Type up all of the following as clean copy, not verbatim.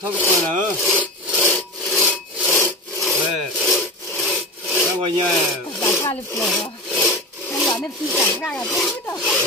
thóc con nữa về ra ngoài nhà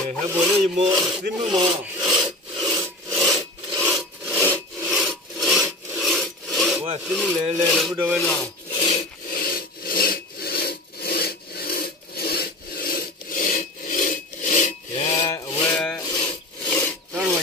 để hai bố này mua xin mua wow xin lệ nó bắt đầu nào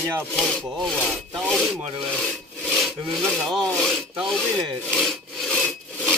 nhà phong phú và tao biết mà rồi từ mình bắt đầu tao biết này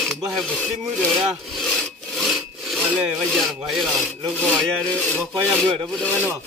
từ bữa hai bữa xin mới được ra mà lẽ bây giờ phải là lúc gọi ra đi mà phải làm người đó bắt đầu nào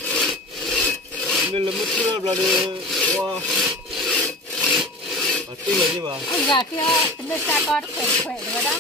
mình làm một chút là được wow à tin là gì vậy ông già kia nó xa con khỏe khỏe rồi đó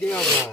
đi đâu mà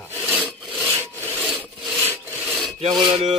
क्या बोला लो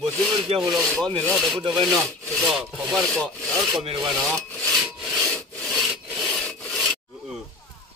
बोलते हैं क्या बोला कौन मिला तो कुछ दबाई ना तो खबर को और कौन मिला ना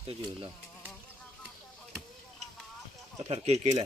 तो जो ना तो फर के ले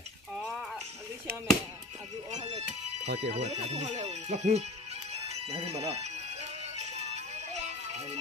अभी शाम में अभी और हले हाँ के हुआ क्या नहीं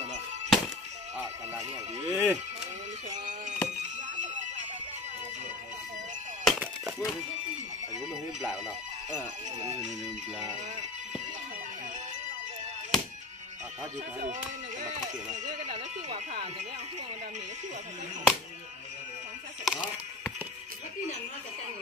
मना कल आने ये Anh có hơi blau nào? Blau. Cá gì? Mà cá gì nào? cái đó nó chưa quả phản, cái này không đam mê nó chưa quả phản. Đó. Cái này nó sẽ tăng.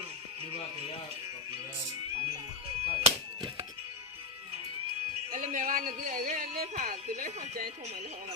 Anh mẹ bạn cái lấy phản, từ lấy phản trái thông mấy nó họ là.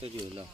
Tôi chịu nào.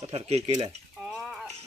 Có thật kia này.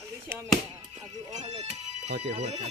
अभी शाम में अभी और हले हाँ के हुआ क्या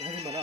नहीं मना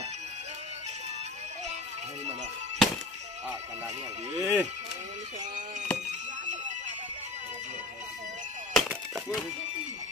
कल आने ये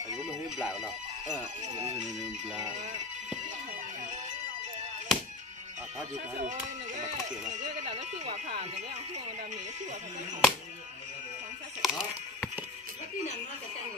anh có hơi blau nào? Blau. Cá gì? Mà cá gì nào? cái đó nó chưa quả phản, cái này không đam mê nó chưa quả phản. Đó. Cái này nó sẽ tăng.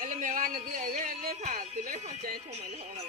Anh mẹ bạn cái lấy phản, từ lấy phản trái thông mấy nó họ là.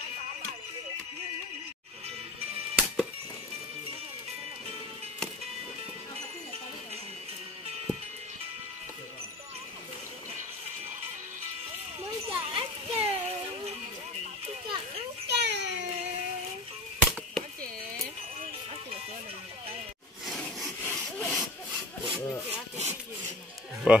Vâng,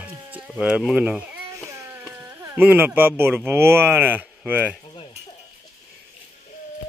về mưng nó ba bột bùa nè, về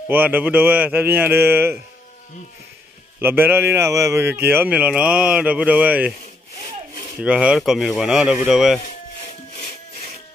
bùa đâu về, sao bây giờ là bé đó đi nào về cái kia mình là nó đâu về, chỉ có hết còn mình của nó đâu về,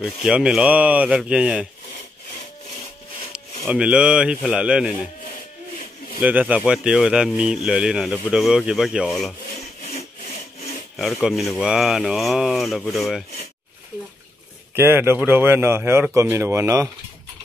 cái kia mình lo ra bây giờ, mình lơ hi phải lại lên này, lơ ta sắp qua tiêu ta mi lơ đi nào đâu về cái bác nhỏ rồi. Hãy comment vào nó đâu về cái đâu về nó hãy comment vào nó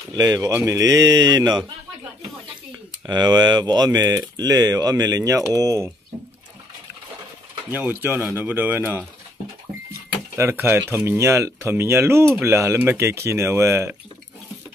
lấy bỏ mình đi nó bỏ mình lấy bỏ mình lấy nhau cho nó đâu về nó ta khai thầm nhá lúc là mấy cái kia này về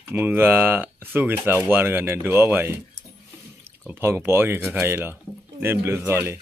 mua cái số cái sao vào cái này được vậy có bỏ cái khai là nên blue rồi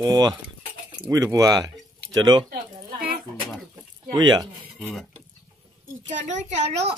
ô, quý được à? Chờ đâu? Quý à? Chờ đâu?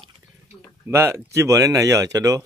Ba, chị bỏ lên này giờ, chờ đâu?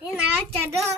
Thế nào chờ đâu?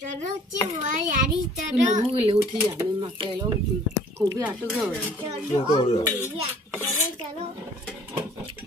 Chờ đâu chị bỏ nhà đi chờ đâu? mình mua cái liều thì mình mặc cái lâu thì cũng biết tôi rồi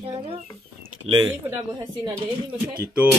Chờ đâu? Lê, chị tô,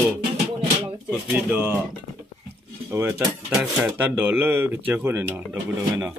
có gì đó. Ôi ta đổ lơ cái chơi khôn này nó đâu về nó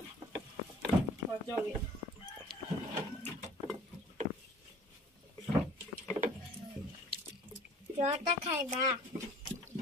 cho ta khai ba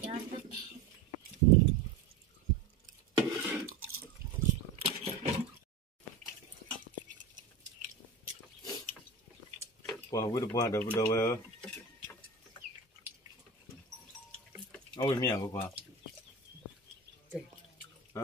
cho ta qua với đâu ôi mẹ qua hả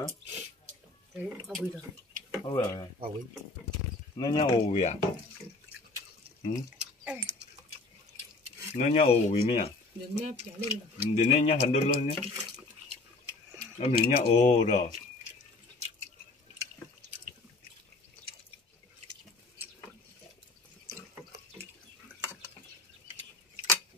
đấy không biết rồi ôi nó nhau ôi à nó nhau ôi mẹ Đừng nghe trả lên mà. đến đây nhau hẳn đôi luôn nhé em đến nhau ồ rồi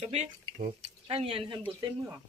Cho biết. Anh nhìn hem bột tem mưa.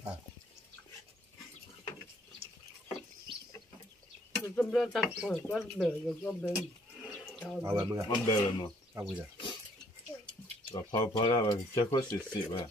Tôi biết ta phải có bể rồi có bể con bè mà và phao ra và chơi có xịt vậy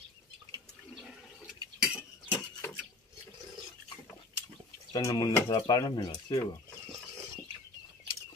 cho nên mình là ba nó mình là siêu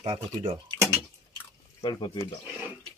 ba phải đó ba phải đó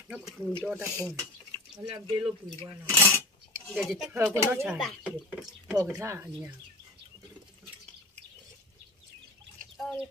nó cũng cho ta còn Nó làm bê lô bùi qua nào. để chỉ thơ của nó chảy thơ cái thà anh nhà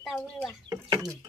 tao đi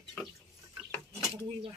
Bùi qua.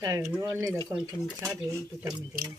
cái nó nên là con chăm sát để tụi chăm mình thôi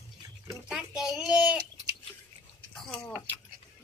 ta cái lê khổ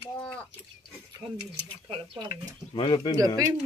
bò Không gì mà thật là con nhỉ. mới là bên giờ nữa phim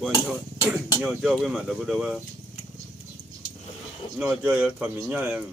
còn nhau chơi với mà đâu nhau chơi thằng mình nhá em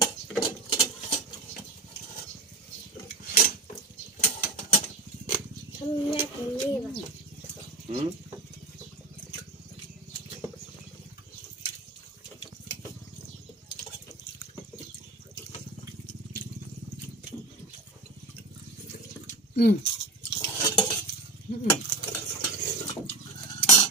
không nghe cái gì mà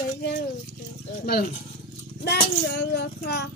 mấy cái vâng đang ngồi kho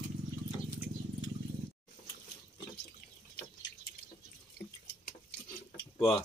qua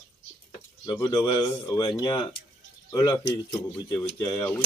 đâu ở nhà ở là khi chụp buổi chơi à quý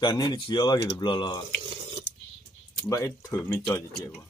cái này chỉ có cái đó là vậy thử mình cho chị vào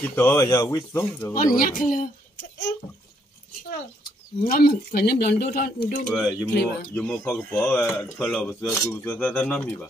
cái đó bây giờ quý số rồi con nhắc lên nó phải nếm lần đôi thôi vậy dùng một phong cái bỏ phải là bây giờ năm mươi ba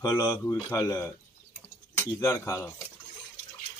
phải là hui khá là ít ra khá là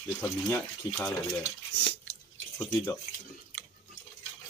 để thằng mình nhá khi khá là có gì đó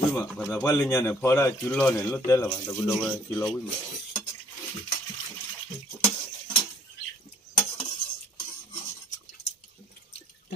quý mà bây giờ quan lên nhà này phá ra chú lo này lót té là mà đâu chú lo quý mà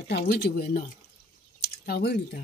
tao với chị về nọ tao với người ta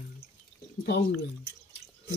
tao về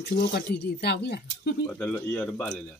chúa có thì tao biết à và tao lo ý ở ba lên nè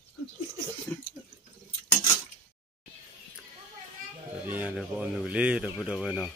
thì nhà để bọn người đi đâu vậy nè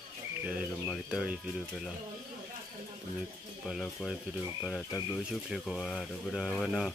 để làm cái tới video về là mình phải là quay video phải là tập đối chút cái của đâu vậy nè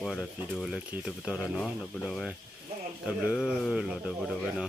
qua là video là khi đâu đó nó đâu vậy tập nữa là đâu vậy nè